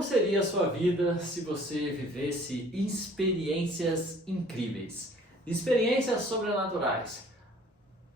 Como seria a sua vida se você vivesse experiências incríveis? Experiências sobrenaturais.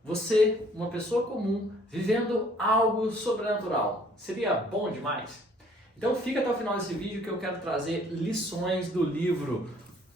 Você, uma pessoa comum, vivendo algo sobrenatural. Seria bom demais? Então fica até o final desse vídeo que eu quero trazer lições do livro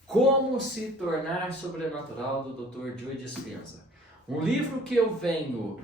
Como se tornar sobrenatural do Dr. Joe Dispenza. Um livro que eu venho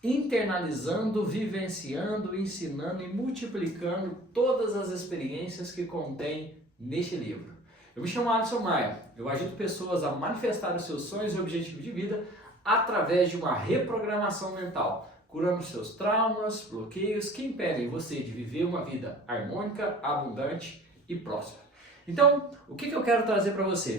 internalizando, vivenciando, ensinando e multiplicando todas as experiências que contém neste livro. Eu me chamo Alisson Maia, eu ajudo pessoas a manifestar os seus sonhos e objetivos de vida através de uma reprogramação mental, curando seus traumas, bloqueios que impedem você de viver uma vida harmônica, abundante e próspera. Então, o que eu quero trazer para você?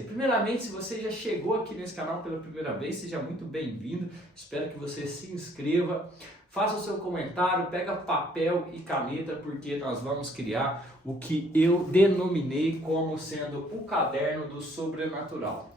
Primeiramente, se você já chegou aqui nesse canal pela primeira vez, seja muito bem-vindo. Espero que você se inscreva, faça o seu comentário, pega papel e caneta, porque nós vamos criar o que eu denominei como sendo o caderno do sobrenatural.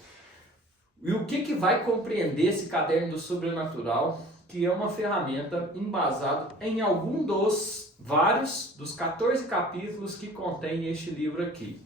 E o que vai compreender esse caderno do sobrenatural? Que é uma ferramenta embasada em algum dos vários, dos 14 capítulos que contém este livro aqui.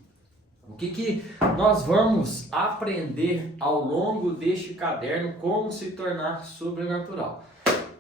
O que nós vamos aprender ao longo deste caderno, como se tornar sobrenatural?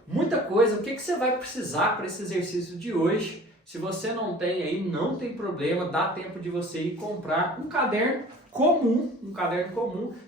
Muita coisa. O que você vai precisar para esse exercício de hoje? Se você não tem aí, não tem problema, dá tempo de você ir comprar um caderno comum,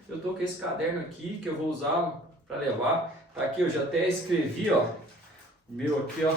Eu estou com esse caderno aqui, que eu vou usar para levar. Tá aqui, eu já até escrevi, ó, o meu aqui, ó,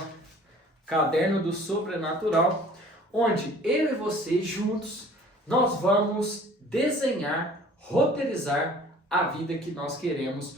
Caderno do Sobrenatural, onde eu e você juntos nós vamos desenhar, roteirizar a vida que nós queremos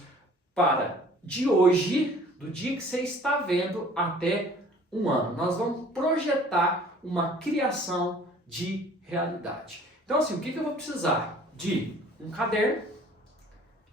para de hoje, do dia que você está vendo, até um ano. Nós vamos projetar uma criação de realidade. Então assim, o que eu vou precisar? De um caderno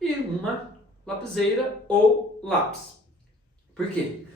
e uma lapiseira ou lápis. Por quê?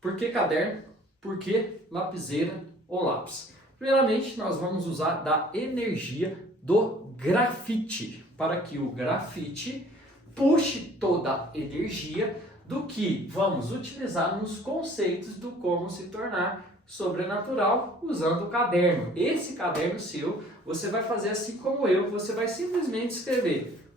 Por que caderno? Por que lapiseira ou lápis? Primeiramente, nós vamos usar da energia do grafite, para que o grafite puxe toda a energia do que vamos utilizar nos conceitos do como se tornar sobrenatural usando o caderno. Esse caderno seu, você vai fazer assim como eu, você vai simplesmente escrever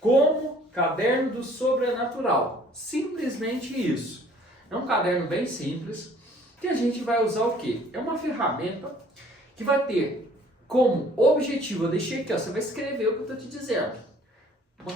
como caderno do sobrenatural. Simplesmente isso. É um caderno bem simples que a gente vai usar o quê? É uma ferramenta que vai ter como objetivo, eu deixei aqui, ó, você vai escrever o que eu estou te dizendo. Uma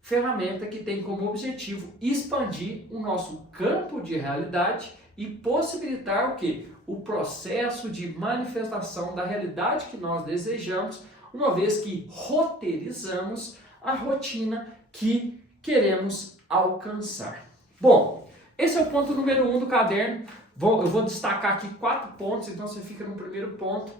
ferramenta que tem como objetivo expandir o nosso campo de realidade e possibilitar o quê? O processo de manifestação da realidade que nós desejamos, uma vez que roteirizamos a rotina que queremos alcançar. Bom, esse é o ponto número 1 do caderno. Eu vou destacar aqui 4 pontos, então você fica no primeiro ponto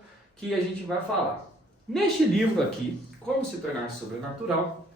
que a gente vai falar. Neste livro aqui, Como se tornar sobrenatural,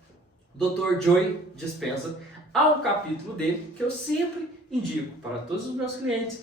Dr. Joe Dispenza, há um capítulo dele que eu sempre indico para todos os meus clientes,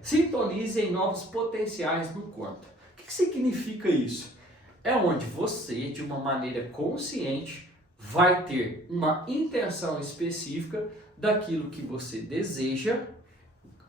sintonize em novos potenciais no quanto. O que significa isso? É onde você, de uma maneira consciente, vai ter uma intenção específica daquilo que você deseja,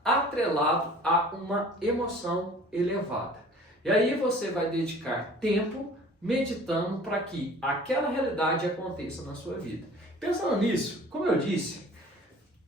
atrelado a uma emoção elevada. E aí você vai dedicar tempo meditando para que aquela realidade aconteça na sua vida. Pensando nisso, como eu disse,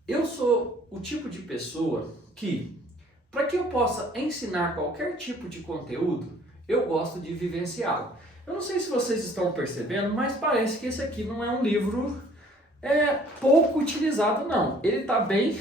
eu sou o tipo de pessoa que, para que eu possa ensinar qualquer tipo de conteúdo, eu gosto de vivenciá-lo. Eu não sei se vocês estão percebendo, mas parece que esse aqui não é um livro pouco utilizado, não. Ele está bem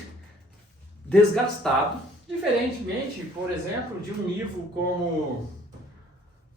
desgastado, diferentemente, por exemplo, de um livro como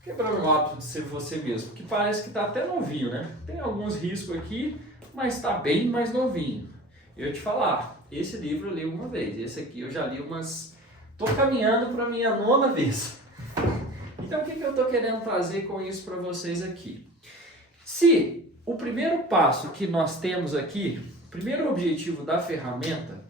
Quebrando o Hábito de Ser Você Mesmo, que parece que está até novinho, né? Tem alguns riscos aqui, mas está bem mais novinho. Eu ia te falar, esse livro eu li uma vez, esse aqui eu já li umas... Estou caminhando para a minha 9ª vez. Então o que eu estou querendo trazer com isso para vocês aqui? Se o primeiro passo que nós temos aqui, o primeiro objetivo da ferramenta,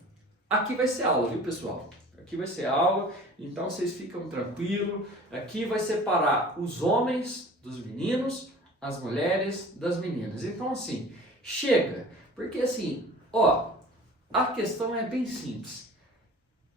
aqui vai ser aula, viu pessoal? Aqui vai ser aula, então vocês ficam tranquilos. Aqui vai separar os homens dos meninos, as mulheres das meninas. Então assim, chega, porque assim, ó, a questão é bem simples.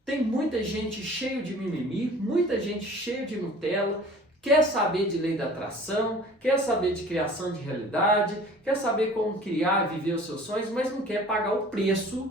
Tem muita gente cheio de mimimi, muita gente cheia de Nutella, quer saber de lei da atração, quer saber de criação de realidade, quer saber como criar e viver os seus sonhos, mas não quer pagar o preço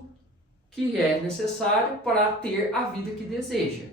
que é necessário para ter a vida que deseja.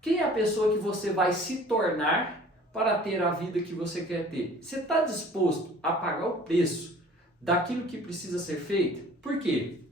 Quem é a pessoa que você vai se tornar para ter a vida que você quer ter? Você está disposto a pagar o preço daquilo que precisa ser feito? Por quê?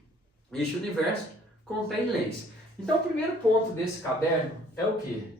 Este universo contém leis. Então, o primeiro ponto desse caderno é o quê?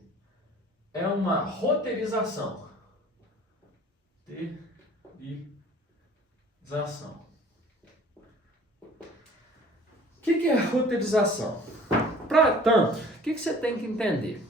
É uma roteirização. Roteirização. O que é roteirização? Para tanto, o que você tem que entender?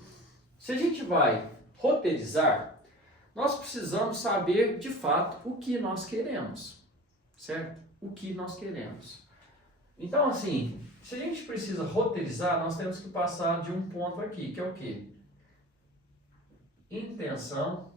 Se a gente vai roteirizar, nós precisamos saber de fato o que nós queremos, certo? O que nós queremos. Então, assim, se a gente precisa roteirizar, nós temos que passar de um ponto aqui, que é o quê? Intenção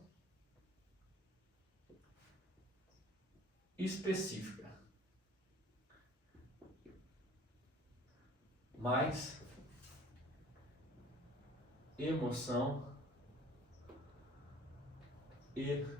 específica. Mais emoção elevada.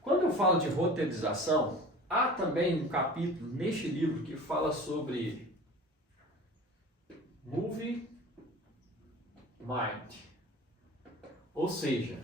Quando eu falo de roteirização, há também um capítulo neste livro que fala sobre Movie Mind, ou seja,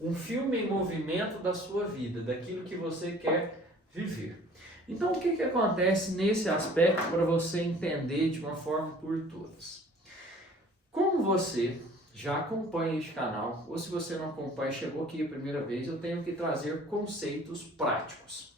um filme em movimento da sua vida, daquilo que você quer viver. Então, o que acontece nesse aspecto para você entender de uma forma por todas? Como você já acompanha este canal, ou se você não acompanha, chegou aqui a primeira vez, eu tenho que trazer conceitos práticos.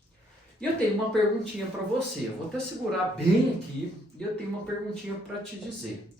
E eu tenho uma perguntinha para você, eu vou até segurar bem aqui, e eu tenho uma perguntinha para te dizer.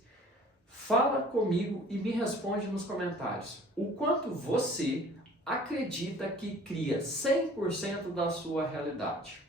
Fala comigo e me responde nos comentários. O quanto você acredita que cria 100% da sua realidade?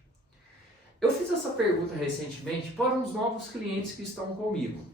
Eu fiz essa pergunta recentemente para uns novos clientes que estão comigo.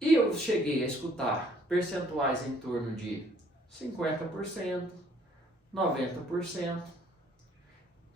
E eu cheguei a escutar percentuais em torno de 50%, 90%,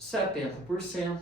70%.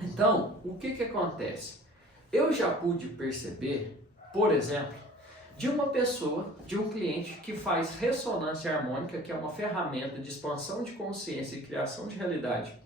Então, o que acontece? Eu já pude perceber, por exemplo, de uma pessoa, de um cliente que faz ressonância harmônica, que é uma ferramenta de expansão de consciência e criação de realidade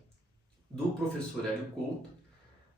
do professor Hélio Couto,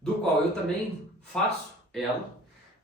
do qual eu também faço ela.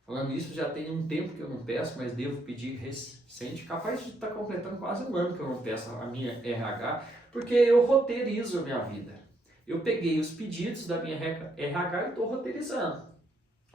Falando isso, já tem um tempo que eu não peço, mas devo pedir recente, capaz de estar completando quase um ano que eu não peço a minha RH, porque eu roteirizo a minha vida. Eu peguei os pedidos da minha RH e estou roteirizando.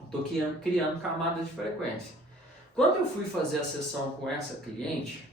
Estou criando camadas de frequência. Quando eu fui fazer a sessão com essa cliente,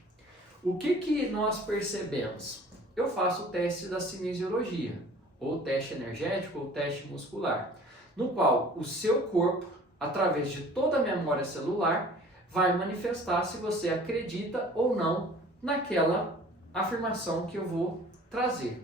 o que nós percebemos? Eu faço o teste da cinesiologia, ou teste energético, ou teste muscular, no qual o seu corpo, através de toda a memória celular, vai manifestar se você acredita ou não naquela afirmação que eu vou trazer.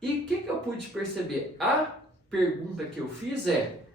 E o que eu pude perceber? A pergunta que eu fiz é: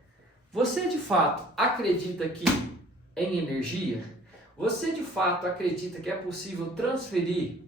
você de fato acredita que em energia? Você de fato acredita que é possível transferir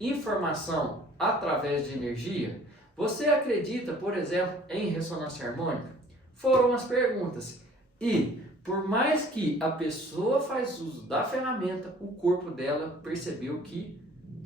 informação através de energia? Você acredita, por exemplo, em ressonância harmônica? Foram as perguntas. E por mais que a pessoa faz uso da ferramenta, o corpo dela percebeu que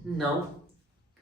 não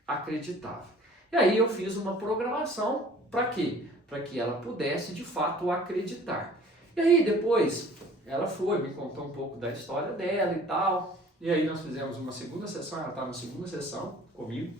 acreditava. E aí eu fiz uma programação para quê? Para que ela pudesse de fato acreditar. E aí depois ela foi, me contou um pouco da história dela e tal. E aí nós fizemos uma segunda sessão, ela estava na segunda sessão comigo.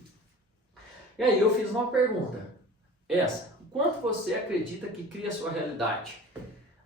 E aí eu fiz uma pergunta. Essa, quanto você acredita que cria a sua realidade?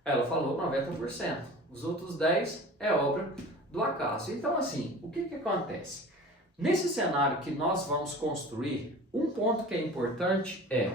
Ela falou 90%. Os outros 10% é obra do acaso. Então assim, o que acontece? Nesse cenário que nós vamos construir, um ponto que é importante é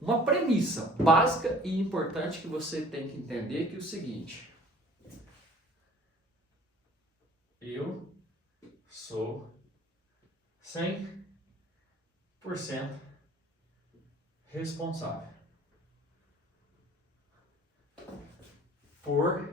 uma premissa básica e importante que você tem que entender, que é o seguinte: eu sou 100% responsável por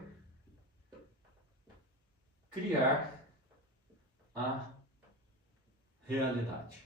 criar a realidade.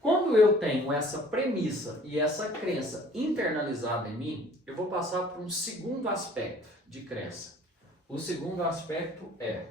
Quando eu tenho essa premissa e essa crença internalizada em mim, eu vou passar para um segundo aspecto de crença. O segundo aspecto é: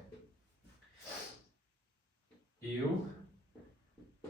eu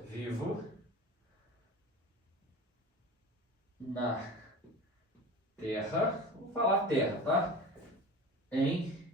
vivo na Terra, vou falar Terra, tá? Em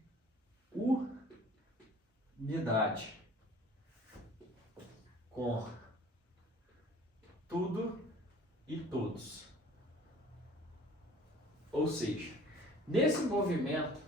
unidade com tudo e todos. Ou seja, nesse movimento,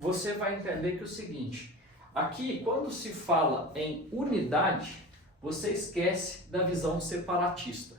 você vai entender que é o seguinte: aqui, quando se fala em unidade, você esquece da visão separatista.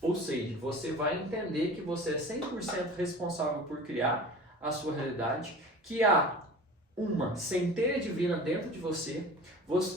Ou seja, você vai entender que você é 100% responsável por criar a sua realidade, que há uma centelha divina dentro de você,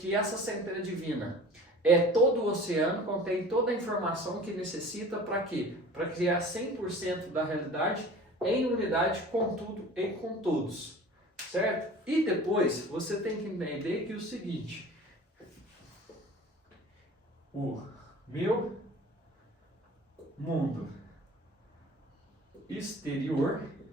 que essa centelha divina é todo o oceano, contém toda a informação que necessita para quê? Para criar 100% da realidade em unidade com tudo e com todos, certo? E depois você tem que entender que é o seguinte: o meu mundo exterior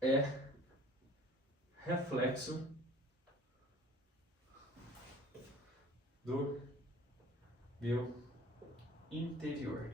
é reflexo do meu interior.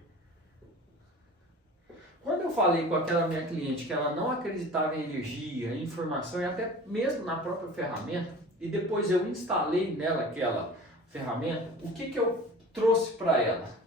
Quando eu falei com aquela minha cliente que ela não acreditava em energia, em informação e até mesmo na própria ferramenta, e depois eu instalei nela aquela ferramenta, o que eu trouxe para ela?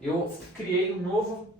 Eu criei um novo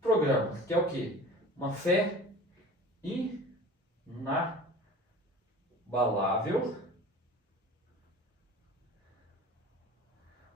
programa, que é o quê? Uma fé inabalável.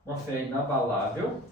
Uma fé inabalável.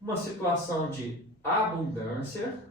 Uma situação de abundância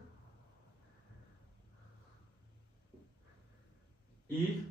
e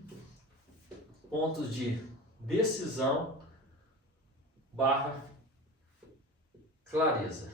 pontos de decisão barra clareza.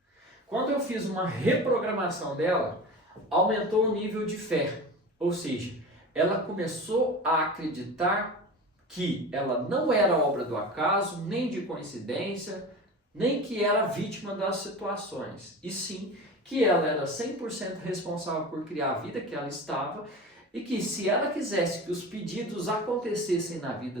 Quando eu fiz uma reprogramação dela, aumentou o nível de fé, ou seja, ela começou a acreditar que ela não era obra do acaso, nem de coincidência, nem que era vítima das situações, e sim que ela era 100% responsável por criar a vida que ela estava, e que se ela quisesse que os pedidos acontecessem na vida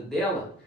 dela,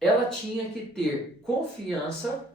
ela tinha que ter confiança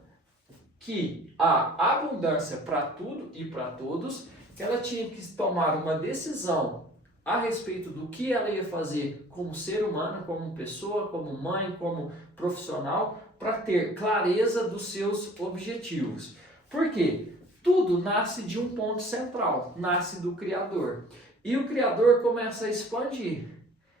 que há abundância para tudo e para todos, que ela tinha que tomar uma decisão a respeito do que ela ia fazer como ser humano, como pessoa, como mãe, como profissional, para ter clareza dos seus objetivos. Por quê? Tudo nasce de um ponto central, nasce do Criador. E o Criador começa a expandir.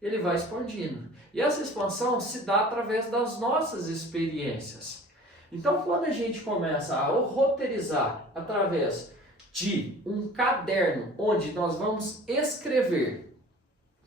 Ele vai expandindo. E essa expansão se dá através das nossas experiências. Então, quando a gente começa a roteirizar através de um caderno onde nós vamos escrever.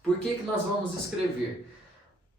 Por que nós vamos escrever?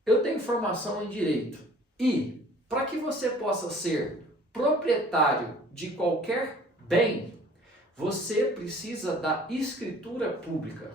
Eu tenho formação em direito e para que você possa ser proprietário de qualquer bem, você precisa da escritura pública.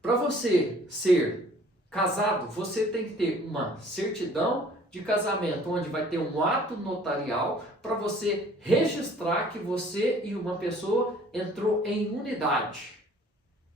Para você ser casado, você tem que ter uma certidão de casamento, onde vai ter um ato notarial para você registrar que você e uma pessoa entrou em unidade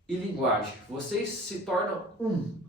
e linguagem. Vocês se tornam um.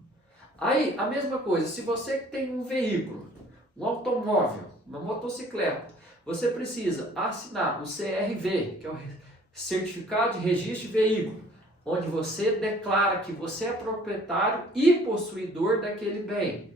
Aí, a mesma coisa, se você tem um veículo, um automóvel, uma motocicleta, você precisa assinar o CRV, que é o Certificado de Registro de Veículo, onde você declara que você é proprietário e possuidor daquele bem.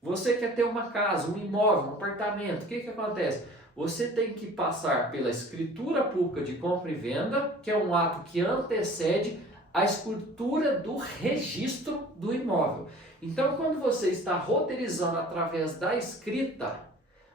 Você quer ter uma casa, um imóvel, um apartamento, o que acontece? Você tem que passar pela escritura pública de compra e venda, que é um ato que antecede a escritura do registro do imóvel. Então, quando você está roteirizando através da escrita,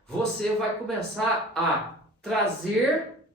você vai começar a trazer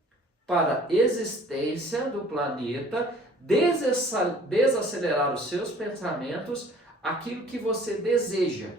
para a existência do planeta, desacelerar os seus pensamentos, aquilo que você deseja.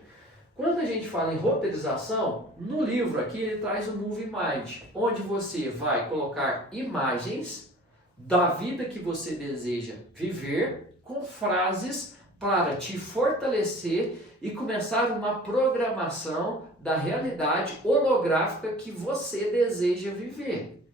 Quando a gente fala em roteirização, no livro aqui ele traz o Movie Mind, onde você vai colocar imagens da vida que você deseja viver com frases para te fortalecer e começar uma programação da realidade holográfica que você deseja viver.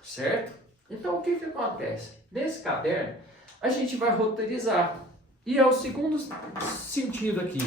Certo? Então o que acontece? Nesse caderno, a gente vai roteirizar. E é o segundo sentido aqui.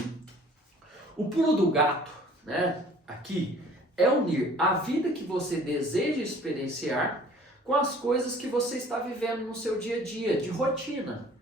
O pulo do gato, né, aqui, é unir a vida que você deseja experienciar com as coisas que você está vivendo no seu dia a dia, de rotina.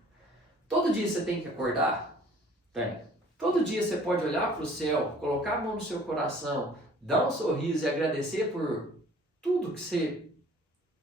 Todo dia você tem que acordar? Tem. Todo dia você pode olhar para o céu, colocar a mão no seu coração, dar um sorriso e agradecer por tudo que você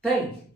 tem.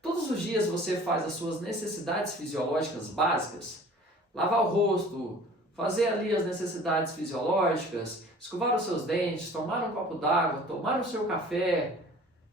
Todos os dias você faz as suas necessidades fisiológicas básicas, lavar o rosto, fazer ali as necessidades fisiológicas, escovar os seus dentes, tomar um copo d'água, tomar o seu café,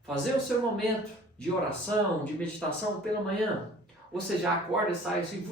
fazer o seu momento de oração, de meditação pela manhã. Ou seja, acorda e sai assim,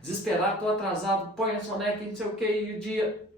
desesperado, estou atrasado, põe a soneca, não sei o que, e o dia...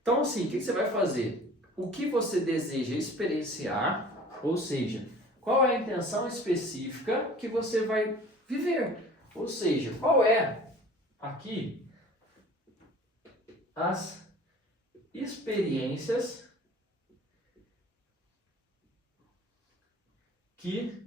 Então assim, o que você vai fazer? O que você deseja experienciar, ou seja, qual é a intenção específica que você vai viver? Ou seja, qual é aqui as experiências que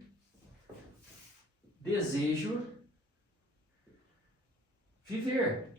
desejo viver.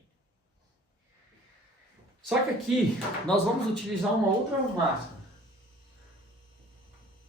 Só que aqui nós vamos utilizar uma outra máxima.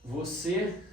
Você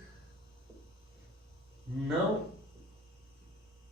não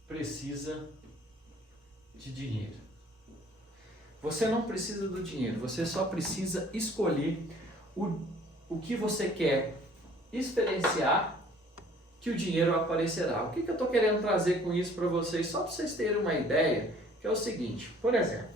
precisa de dinheiro. Você não precisa do dinheiro, você só precisa escolher o que você quer experienciar, que o dinheiro aparecerá. O que eu estou querendo trazer com isso para vocês? Só para vocês terem uma ideia, que é o seguinte, por exemplo,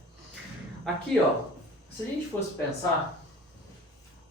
aqui ó, se a gente fosse pensar,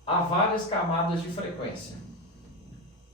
há várias camadas de frequência.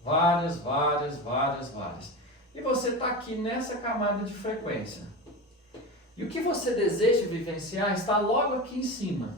Várias. E você está aqui nessa camada de frequência. E o que você deseja vivenciar está logo aqui em cima.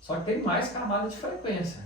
Só que tem mais camada de frequência.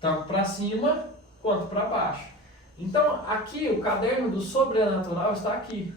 Tanto para cima quanto para baixo. Então aqui o caderno do sobrenatural está aqui.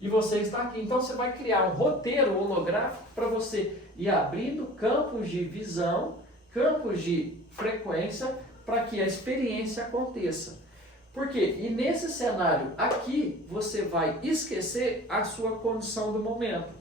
E você está aqui. Então você vai criar um roteiro holográfico para você ir abrindo campos de visão, campos de frequência, para que a experiência aconteça. Por quê? E nesse cenário aqui, você vai esquecer a sua condição do momento.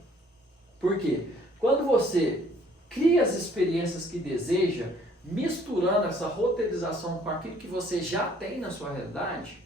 Por quê? Quando você cria as experiências que deseja, misturando essa roteirização com aquilo que você já tem na sua realidade,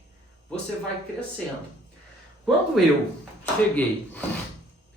você vai crescendo. Quando eu cheguei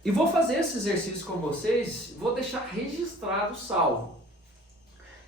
e vou fazer esse exercício com vocês, vou deixar registrado, salvo.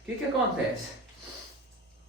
O que acontece?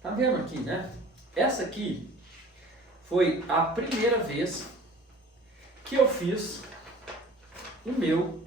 Tá vendo aqui, né? Essa aqui foi a primeira vez que eu fiz o meu.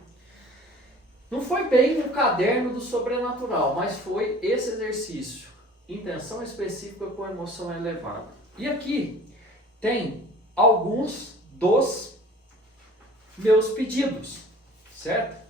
Não foi bem o caderno do sobrenatural, mas foi esse exercício. Intenção específica com emoção elevada. E aqui tem alguns dos meus pedidos, certo?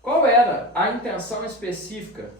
Qual era a intenção específica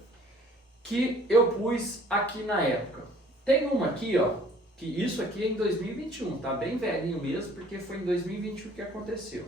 que eu pus aqui na época? Tem uma aqui, ó, que isso aqui é em 2021, tá bem velhinho mesmo, porque foi em 2021 que aconteceu.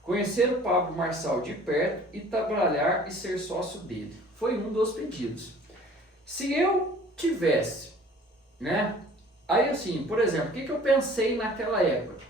Conhecer o Pablo Marçal de perto e trabalhar e ser sócio dele. Foi um dos pedidos. Se eu tivesse, né? Aí assim, por exemplo, o que eu pensei naquela época?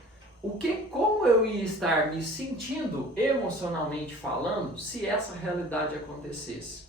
Como eu ia estar me sentindo emocionalmente falando se essa realidade acontecesse?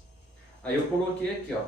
Aí eu coloquei aqui, ó,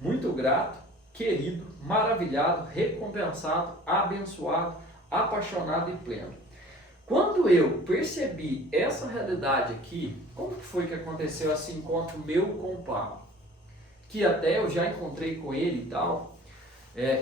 muito grato, querido, maravilhado, recompensado, abençoado, apaixonado e pleno. Quando eu percebi essa realidade aqui, como que foi que aconteceu esse encontro meu com o Pablo? Que até eu já encontrei com ele e tal.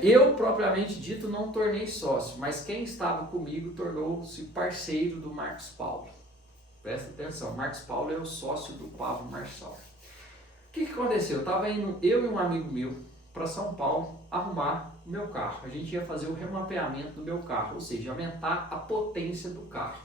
Eu, propriamente dito, não tornei sócio, mas quem estava comigo tornou-se parceiro do Marcos Paulo. Presta atenção, Marcos Paulo é o sócio do Pablo Marçal. O que aconteceu? Estava indo eu e um amigo meu para São Paulo arrumar o meu carro. A gente ia fazer o remapeamento do meu carro, ou seja, aumentar a potência do carro.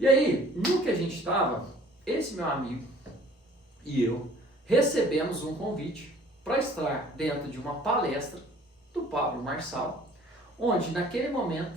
E aí, no que a gente estava, esse meu amigo e eu recebemos um convite para estar dentro de uma palestra do Pablo Marçal, onde naquele momento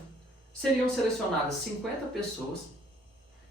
seriam selecionadas 50 pessoas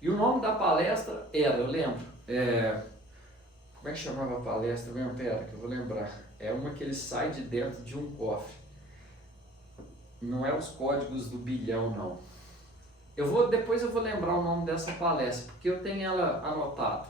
e o nome da palestra era, eu lembro, como é que chamava a palestra mesmo? Pera, que eu vou lembrar. É uma que ele sai de dentro de um cofre. Não é os códigos do bilhão, não. Depois eu vou lembrar o nome dessa palestra, porque eu tenho ela anotado.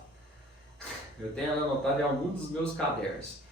Eu tenho ela anotada em algum dos meus cadernos.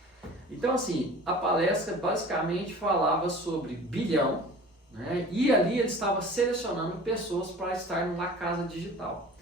Então, assim, a palestra basicamente falava sobre bilhão, né? E ali ele estava selecionando pessoas para estar numa casa digital.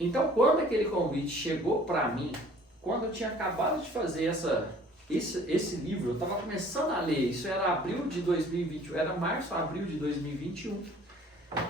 Então, quando aquele convite chegou para mim, quando eu tinha acabado de fazer esse livro, eu estava começando a ler, isso era abril de 2021, era março, abril de 2021,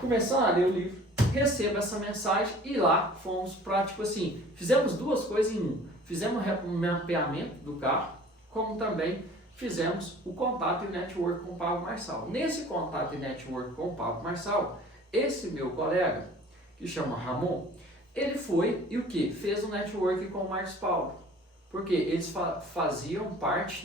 começando a ler o livro, recebo essa mensagem e lá fomos para, tipo assim, fizemos duas coisas em um. Fizemos um mapeamento do carro, como também fizemos o contato e network com o Pablo Marçal. Nesse contato e network com o Pablo Marçal, esse meu colega, que chama Ramon, ele foi e o que? Fez um network com o Marcos Paulo. Porque eles faziam parte,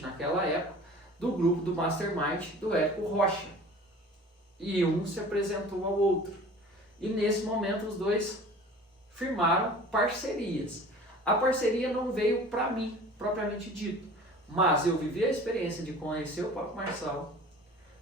naquela época, do grupo do Mastermind do Érico Rocha. E um se apresentou ao outro. E nesse momento os dois firmaram parcerias. A parceria não veio para mim, propriamente dito. Mas eu vivi a experiência de conhecer o Pablo Marçal,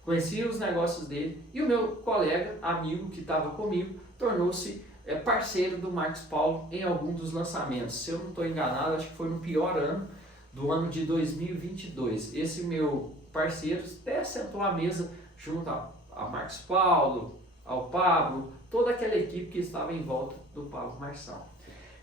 conheci os negócios dele, e o meu colega, amigo que estava comigo, tornou-se parceiro do Marcos Paulo em algum dos lançamentos. Se eu não estou enganado, acho que foi no pior ano do ano de 2022. Esse meu parceiro até sentou à mesa junto a Marcos Paulo, ao Pablo, toda aquela equipe que estava em volta do Pablo Marçal.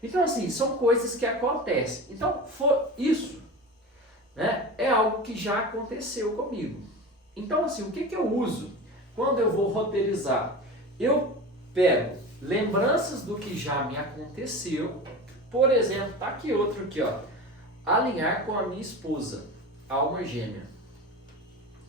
Então, assim, são coisas que acontecem. Então, isso, né, é algo que já aconteceu comigo. Então, assim, o que eu uso quando eu vou roteirizar? Eu pego lembranças do que já me aconteceu. Por exemplo, tá aqui outro aqui, ó. Alinhar com a minha esposa, alma gêmea.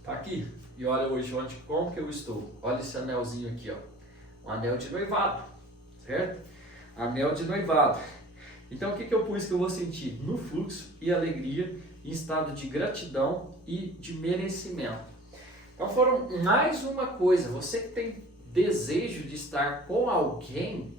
Tá aqui. E olha hoje como que eu estou. Olha esse anelzinho aqui, ó. Um anel de noivado, certo? Anel de noivado. Então, o que eu pus que eu vou sentir? No fluxo e alegria, em estado de gratidão e de merecimento. Então, foram mais uma coisa. Você que tem desejo de estar com alguém,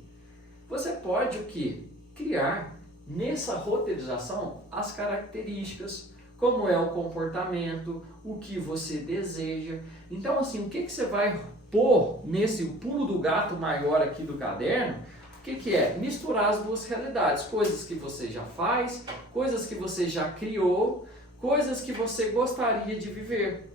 você pode o quê? Criar nessa roteirização as características, como é o comportamento, o que você deseja. Então, assim, o que você vai pôr nesse pulo do gato maior aqui do caderno? O que é? Misturar as duas realidades, coisas que você já faz, coisas que você já criou, coisas que você gostaria de viver.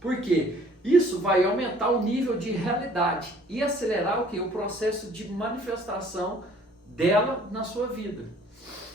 Por quê? Isso vai aumentar o nível de realidade e acelerar o quê? O processo de manifestação dela na sua vida.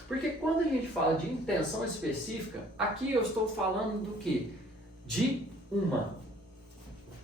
Porque quando a gente fala de intenção específica, aqui eu estou falando do quê? De uma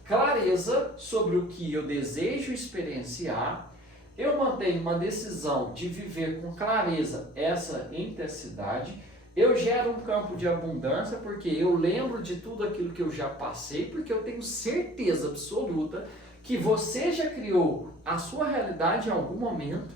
clareza sobre o que eu desejo experienciar. Eu mantenho uma decisão de viver com clareza essa intensidade. Eu gero um campo de abundância porque eu lembro de tudo aquilo que eu já passei, porque eu tenho certeza absoluta que você já criou a sua realidade em algum momento,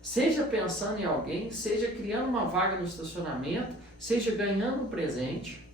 seja pensando em alguém, seja criando uma vaga no estacionamento, seja ganhando um presente,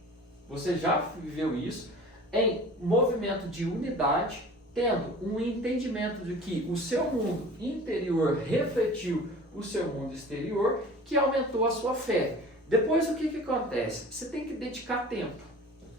você já viveu isso, em movimento de unidade, tendo um entendimento de que o seu mundo interior refletiu o seu mundo exterior, que aumentou a sua fé. Depois o que acontece? Você tem que dedicar tempo.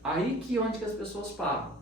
Aí que onde que as pessoas param.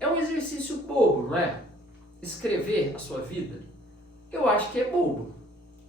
É um exercício bobo, não é? Escrever a sua vida. Eu acho que é bobo.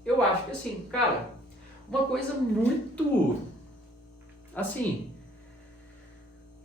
Eu acho que assim, cara, uma coisa muito, assim,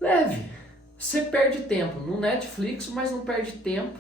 leve. Você perde tempo no Netflix, mas não perde tempo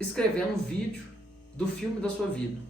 escrevendo um vídeo do filme da sua vida.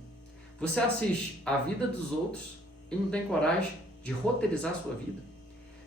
Você assiste a vida dos outros e não tem coragem de roteirizar a sua vida?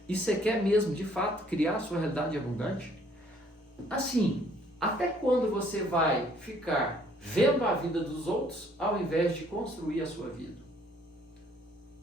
E você quer mesmo, de fato, criar a sua realidade abundante? Assim, até quando você vai ficar vendo a vida dos outros ao invés de construir a sua vida?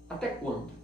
Até quando?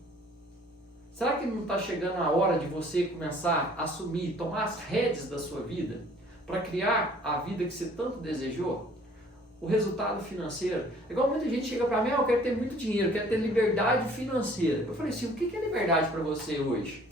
Será que não está chegando a hora de você começar a assumir, tomar as rédeas da sua vida para criar a vida que você tanto desejou? O resultado financeiro. É igual muita gente chega para mim, eu quero ter muito dinheiro, eu quero ter liberdade financeira. Eu falei assim, o que é liberdade para você hoje?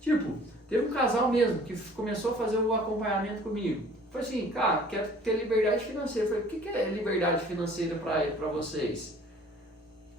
Tipo, teve um casal mesmo que começou a fazer o acompanhamento comigo. Eu falei assim, cara, quero ter liberdade financeira. Eu falei, o que é liberdade financeira para vocês?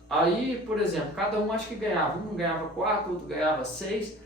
Aí, por exemplo, cada um acho que ganhava. Um ganhava 4, outro ganhava 6.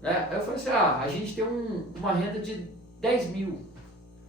Né? Aí eu falei assim, a gente tem uma renda de 10 mil.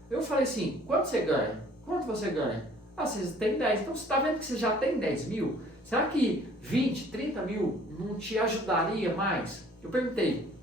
Eu falei assim, quanto você ganha? Quanto você ganha? Você tem 10. Então você está vendo que você já tem 10 mil? Será que 20, 30 mil não te ajudaria mais? Eu perguntei.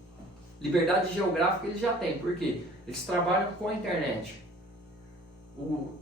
Liberdade geográfica eles já têm, por quê? Eles trabalham com a internet.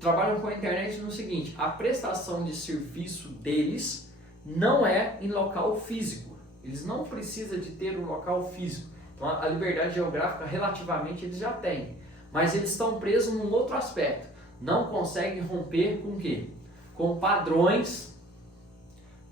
Trabalham com a internet no seguinte, a prestação de serviço deles não é em local físico. Eles não precisam de ter um local físico. Então a liberdade geográfica relativamente eles já têm. Mas eles estão presos num outro aspecto. Não conseguem romper com o quê? Com padrões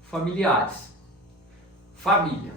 familiares. Família.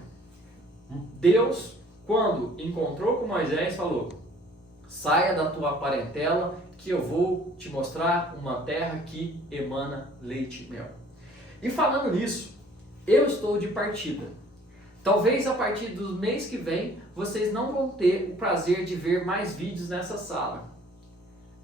Deus, quando encontrou com Moisés, falou: saia da tua parentela, que eu vou te mostrar uma terra que emana leite e mel. E falando nisso, eu estou de partida. Talvez a partir do mês que vem, vocês não vão ter o prazer de ver mais vídeos nessa sala.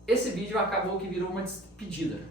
Esse vídeo acabou que virou uma despedida.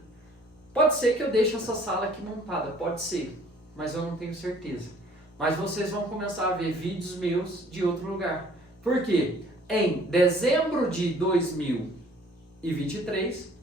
Pode ser que eu deixe essa sala aqui montada, pode ser, mas eu não tenho certeza. Mas vocês vão começar a ver vídeos meus de outro lugar. Por quê? Em dezembro de 2023,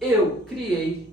eu criei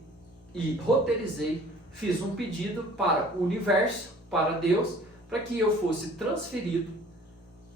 e roteirizei, fiz um pedido para o universo, para Deus, para que eu fosse transferido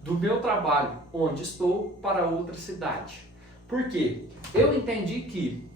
do meu trabalho, onde estou, para outra cidade. Por quê? Eu entendi que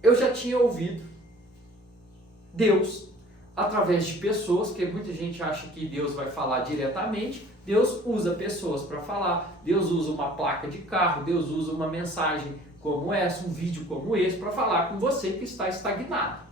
eu já tinha ouvido Deus através de pessoas, que muita gente acha que Deus vai falar diretamente. Deus usa pessoas para falar, Deus usa uma placa de carro, Deus usa uma mensagem como essa, um vídeo como esse, para falar com você que está estagnado.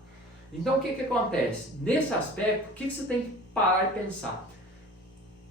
Então o que acontece? Nesse aspecto, o que você tem que parar e pensar?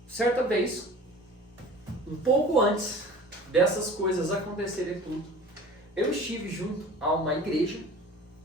Certa vez, um pouco antes dessas coisas acontecerem tudo, eu estive junto a uma igreja.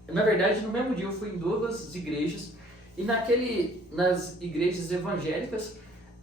Na verdade, no mesmo dia eu fui em duas igrejas, e nas igrejas evangélicas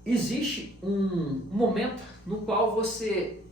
existe um momento no qual você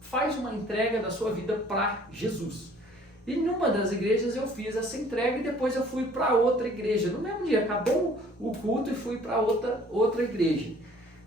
faz uma entrega da sua vida para Jesus. E numa das igrejas eu fiz essa entrega e depois eu fui para outra igreja. No mesmo dia, acabou o culto e fui para outra igreja.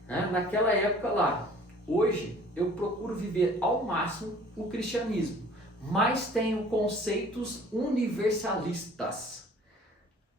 Naquela época lá. Hoje eu procuro viver ao máximo o cristianismo, mas tenho conceitos universalistas.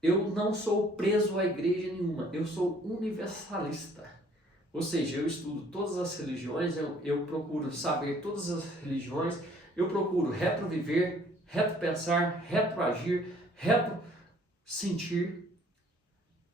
Eu não sou preso a igreja nenhuma, eu sou universalista. Ou seja, eu estudo todas as religiões, eu procuro saber todas as religiões, eu procuro reto viver, reto pensar, reto agir, reto sentir.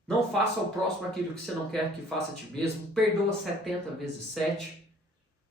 Não faça ao próximo aquilo que você não quer que faça a ti mesmo. Perdoa 70 vezes 7.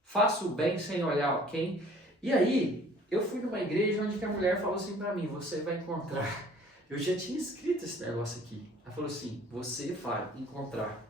Faça o bem sem olhar a quem. E aí, eu fui numa igreja onde a mulher falou assim para mim: você vai encontrar... Eu já tinha escrito esse negócio aqui. Ela falou assim: você vai encontrar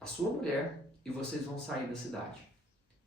a sua mulher e vocês vão sair da cidade.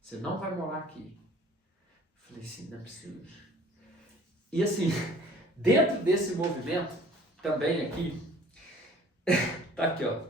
Você não vai morar aqui. Eu falei assim, não é possível. E assim, dentro desse movimento, também aqui, tá aqui, ó.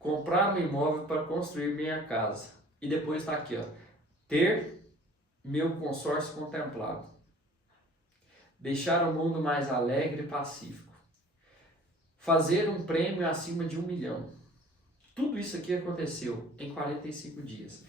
Comprar um imóvel para construir minha casa. E depois tá aqui, ó. Ter meu consórcio contemplado. Deixar o mundo mais alegre e pacífico. Fazer um prêmio acima de 1 milhão. Tudo isso aqui aconteceu em 45 dias.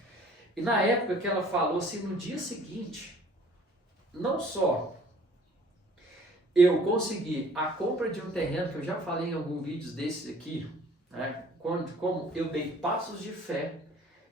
E na época que ela falou assim, no dia seguinte, não só eu consegui a compra de um terreno, que eu já falei em alguns vídeos desses aqui, né, como eu dei passos de fé,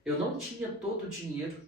eu não tinha todo o dinheiro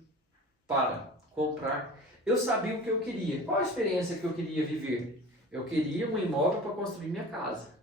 para comprar, eu sabia o que eu queria. Qual a experiência que eu queria viver? Eu queria um imóvel para construir minha casa.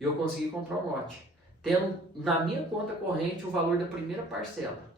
Eu consegui comprar um lote, tendo na minha conta corrente o valor da primeira parcela.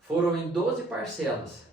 Foram em 12 parcelas.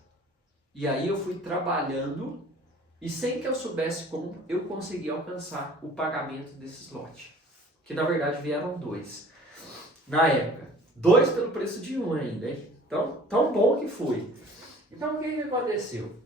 E aí eu fui trabalhando e sem que eu soubesse como, eu consegui alcançar o pagamento desses lotes. Que na verdade vieram 2. Na época, 2 pelo preço de 1 ainda, hein? Então, tão bom que foi. Então o que aconteceu?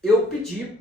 Eu pedi...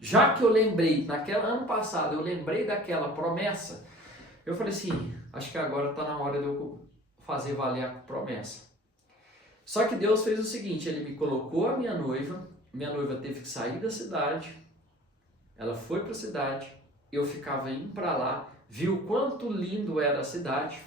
Já que eu lembrei, ano passado, eu lembrei daquela promessa, eu falei assim, acho que agora está na hora de eu fazer valer a promessa. Só que Deus fez o seguinte, Ele me colocou a minha noiva teve que sair da cidade, ela foi para a cidade, eu ficava indo para lá, viu quanto lindo era a cidade,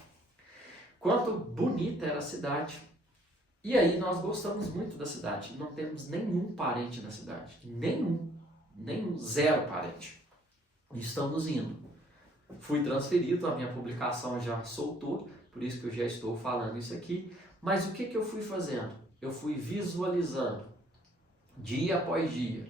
quanto bonita era a cidade, E aí nós gostamos muito da cidade. Não temos nenhum parente na cidade. Nenhum, zero parente. E estamos indo. Fui transferido, a minha publicação já soltou, por isso que eu já estou falando isso aqui. Mas o que eu fui fazendo? Eu fui visualizando, dia após dia,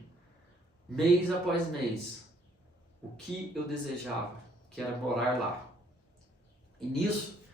mês após mês, o que eu desejava, que era morar lá. E nisso,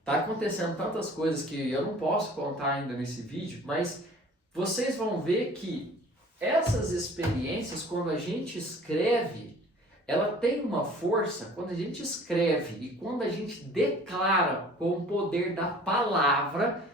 está acontecendo tantas coisas que eu não posso contar ainda nesse vídeo, mas vocês vão ver que essas experiências, quando a gente escreve, ela tem uma força, quando a gente escreve e quando a gente declara com o poder da palavra,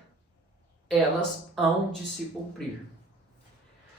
elas hão de se cumprir.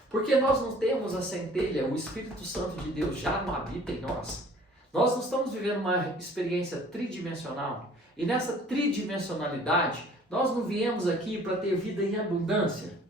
Porque nós não temos a centelha, o Espírito Santo de Deus já não habita em nós. Nós não estamos vivendo uma experiência tridimensional. E nessa tridimensionalidade, nós não viemos aqui para ter vida em abundância.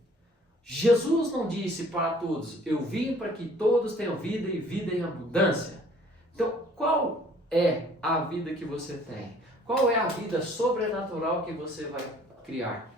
Jesus não disse para todos, eu vim para que todos tenham vida e vida em abundância. Então, qual é a vida que você tem? Qual é a vida sobrenatural que você vai criar?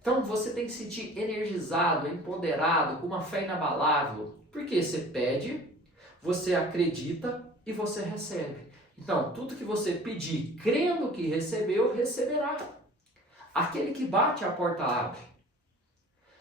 Então, você tem que se sentir energizado, empoderado, com uma fé inabalável. Porque você pede, você acredita e você recebe. Então, tudo que você pedir, crendo que recebeu, receberá. Aquele que bate, a porta abre.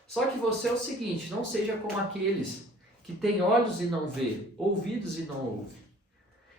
Só que você é o seguinte, não seja como aqueles que têm olhos e não vê, ouvidos e não ouve.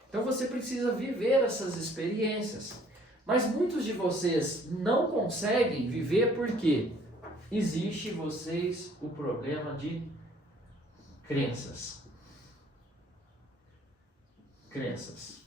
Então você precisa viver essas experiências. Mas muitos de vocês não conseguem viver porque existe em vocês o problema de crenças. Crenças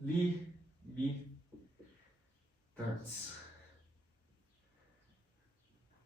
limitantes,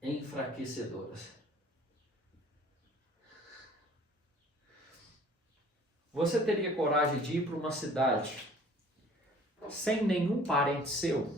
enfraquecedoras. Você teria coragem de ir para uma cidade sem nenhum parente seu?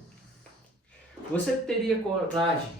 Você teria coragem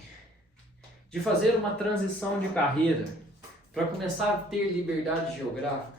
de fazer uma transição de carreira para começar a ter liberdade geográfica?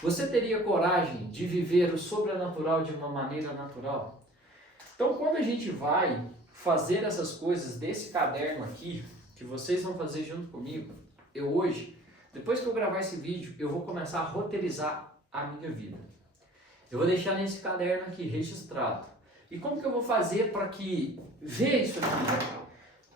Você teria coragem de viver o sobrenatural de uma maneira natural? Então, quando a gente vai fazer essas coisas desse caderno aqui, que vocês vão fazer junto comigo, eu hoje, depois que eu gravar esse vídeo, eu vou começar a roteirizar a minha vida. Eu vou deixar nesse caderno aqui registrado. E como que eu vou fazer para que ver isso aqui?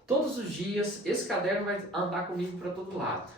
Todos os dias, esse caderno vai andar comigo para todo lado.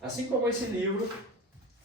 Assim como esse livro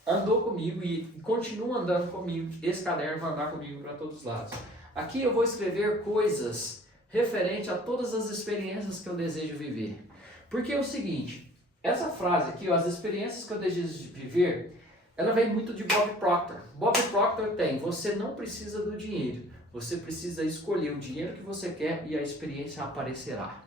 andou comigo e continua andando comigo, esse caderno vai andar comigo para todos os lados. Aqui eu vou escrever coisas referente a todas as experiências que eu desejo viver. Porque é o seguinte, essa frase aqui, ó, as experiências que eu desejo viver, ela vem muito de Bob Proctor. Bob Proctor tem, você não precisa do dinheiro, você precisa escolher o dinheiro que você quer e a experiência aparecerá.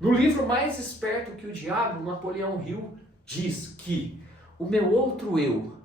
No livro Mais Esperto que o Diabo, Napoleão Hill diz que o meu outro eu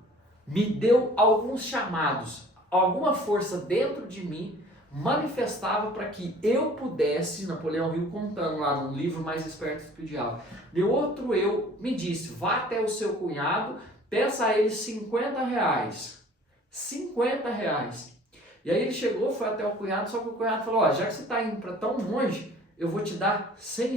me deu alguns chamados, alguma força dentro de mim manifestava para que eu pudesse, Napoleão Hill contando lá no livro Mais Esperto que o Diabo, meu outro eu me disse, vá até o seu cunhado, peça a ele 50 reais. 50 reais. E aí ele chegou, foi até o cunhado, só que o cunhado falou, ó, já que você está indo para tão longe, eu vou te dar 100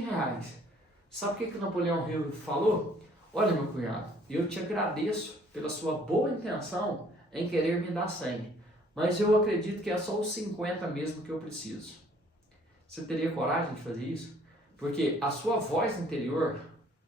reais. Sabe o que o Napoleão Hill falou? Olha, meu cunhado, eu te agradeço pela sua boa intenção em querer me dar 100, mas eu acredito que é só os 50 mesmo que eu preciso. Você teria coragem de fazer isso? Porque a sua voz interior,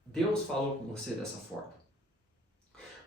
Deus falou com você dessa forma.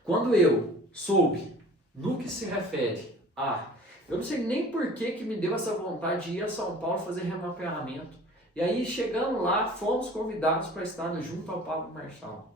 Quando eu soube no que se refere a... Eu não sei nem por que me deu essa vontade de ir a São Paulo fazer remapeamento. E aí, chegando lá, fomos convidados para estar junto ao Pablo Marçal.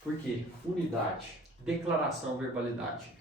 Por quê? Unidade, declaração, verbalidade.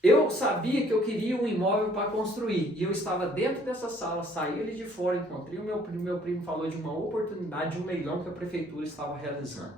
Eu sabia que eu queria um imóvel para construir. E eu estava dentro dessa sala, saí ali de fora, encontrei o meu primo. Meu primo falou de uma oportunidade de um leilão que a prefeitura estava realizando.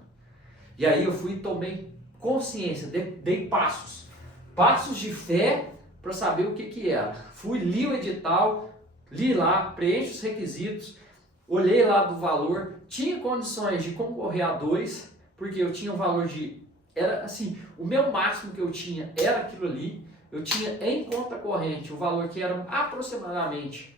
E aí eu fui e tomei consciência, dei passos de fé para saber o que era. Fui, li o edital, li lá, preenchi os requisitos, olhei lá do valor, tinha condições de concorrer a 2, porque eu tinha o valor de, era assim, o meu máximo que eu tinha era aquilo ali, eu tinha em conta corrente o valor que era aproximadamente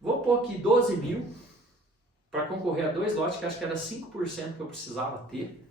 Vou pôr aqui 12 mil para concorrer a 2 lotes, que acho que era 5% que eu precisava ter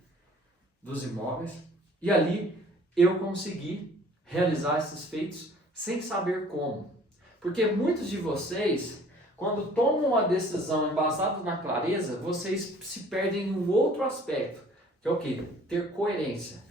dos imóveis. E ali eu consegui realizar esses feitos sem saber como. Porque muitos de vocês, quando tomam uma decisão embasada na clareza, vocês se perdem em um outro aspecto, que é o quê? Ter coerência.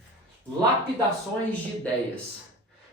Lapidações de ideias.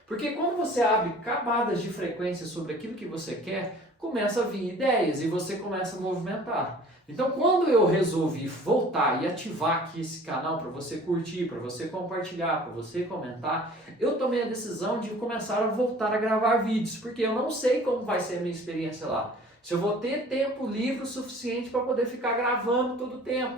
Porque quando você abre camadas de frequência sobre aquilo que você quer, começa a vir ideias e você começa a movimentar. Então, quando eu resolvi voltar e ativar aqui esse canal para você curtir, para você compartilhar, para você comentar, eu tomei a decisão de começar a voltar a gravar vídeos, porque eu não sei como vai ser a minha experiência lá. Se eu vou ter tempo livre o suficiente para poder ficar gravando todo o tempo.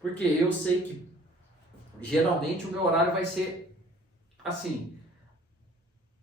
Porque eu sei que geralmente o meu horário vai ser assim.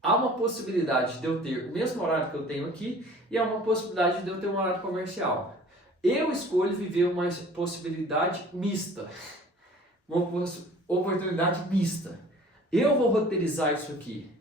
Há uma possibilidade de eu ter o mesmo horário que eu tenho aqui e há uma possibilidade de eu ter um horário comercial. Eu escolho viver uma possibilidade mista, uma oportunidade mista. Eu vou roteirizar isso aqui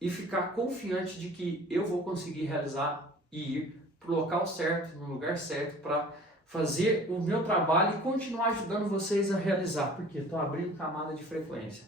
e ficar confiante de que eu vou conseguir realizar e ir para o local certo, no lugar certo, para fazer o meu trabalho e continuar ajudando vocês a realizar, porque estou abrindo camada de frequência.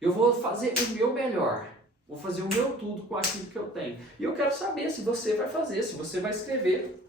Eu vou fazer o meu melhor. Vou fazer o meu tudo com aquilo que eu tenho. E eu quero saber se você vai fazer, se você vai escrever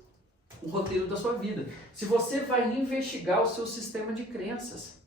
o roteiro da sua vida. Se você vai investigar o seu sistema de crenças.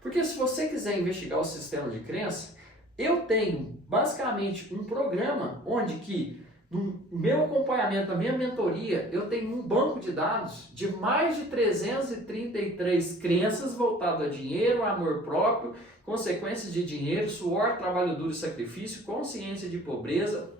Porque se você quiser investigar o sistema de crenças, eu tenho basicamente um programa onde que no meu acompanhamento, na minha mentoria, eu tenho um banco de dados de mais de 333 crenças voltadas a dinheiro, amor próprio, consequências de dinheiro, suor, trabalho duro e sacrifício, consciência de pobreza,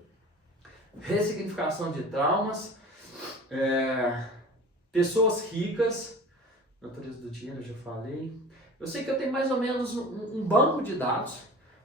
ressignificação de traumas, pessoas ricas, natureza do dinheiro, eu já falei. Eu sei que eu tenho mais ou menos um banco de dados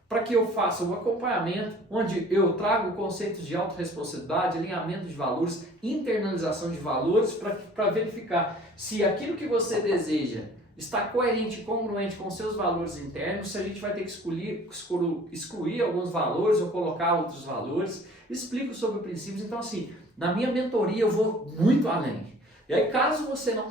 para que eu faça um acompanhamento onde eu trago conceitos de autorresponsabilidade, alinhamento de valores, internalização de valores para verificar se aquilo que você deseja está coerente e congruente com seus valores internos, se a gente vai ter que excluir alguns valores ou colocar outros valores. Explico sobre princípios. Então, assim, na minha mentoria eu vou muito além. E aí, caso você não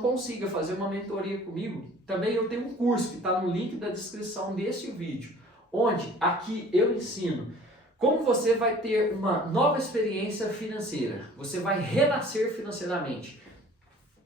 consiga fazer uma mentoria comigo, também eu tenho um curso que está no link da descrição deste vídeo, onde aqui eu ensino como você vai ter uma nova experiência financeira. Você vai renascer financeiramente,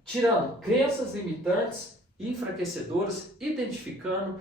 tirando crenças limitantes, enfraquecedoras, identificando,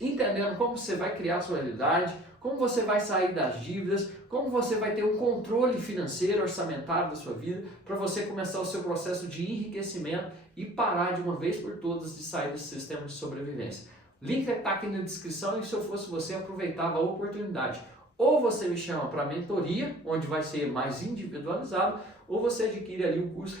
entendendo como você vai criar a sua realidade, como você vai sair das dívidas, como você vai ter um controle financeiro, orçamentário da sua vida, para você começar o seu processo de enriquecimento e parar de uma vez por todas de sair desse sistema de sobrevivência. Link está aqui na descrição e se eu fosse você, aproveitava a oportunidade. Ou você me chama para a mentoria, onde vai ser mais individualizado, ou você adquire ali o curso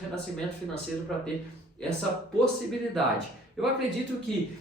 Renascimento Financeiro para ter essa possibilidade. Eu acredito que,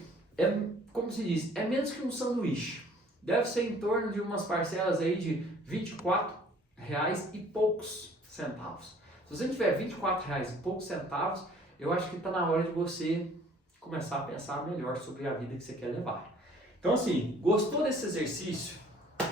como se diz, é menos que um sanduíche. Deve ser em torno de umas parcelas aí de R$24 e poucos centavos. Se você tiver R$24 e poucos centavos, eu acho que está na hora de você começar a pensar melhor sobre a vida que você quer levar. Então assim, gostou desse exercício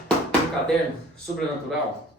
do caderno sobrenatural?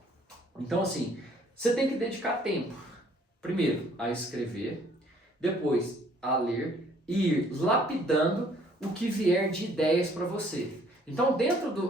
Então assim, você tem que dedicar tempo. Primeiro, a escrever, depois a ler e ir lapidando o que vier de ideias para você. Então,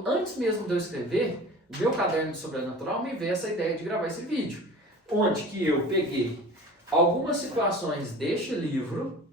antes mesmo de eu escrever, o meu caderno de sobrenatural me veio essa ideia de gravar esse vídeo, onde que eu peguei algumas situações deste livro.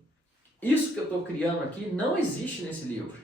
Isso que eu estou criando aqui não existe nesse livro,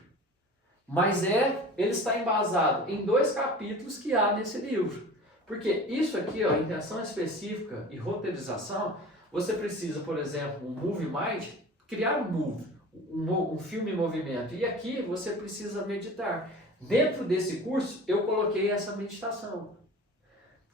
mas ele está embasado em 2 capítulos que há nesse livro. Porque isso aqui, ó, intenção específica e roteirização, você precisa, por exemplo, um Movie Mind, criar um movie, um filme em movimento. E aqui você precisa meditar. Dentro desse curso, eu coloquei essa meditação.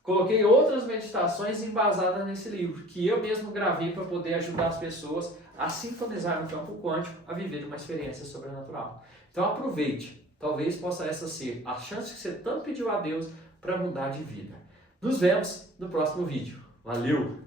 Coloquei outras meditações embasadas nesse livro, que eu mesmo gravei para poder ajudar as pessoas a sintonizar no campo quântico, a viver uma experiência sobrenatural. Então aproveite. Talvez possa essa ser a chance que você tanto pediu a Deus para mudar de vida. Nos vemos no próximo vídeo. Valeu!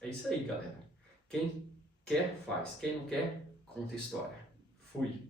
É isso aí, galera. Quem quer, faz. Quem não quer, conta história. Fui!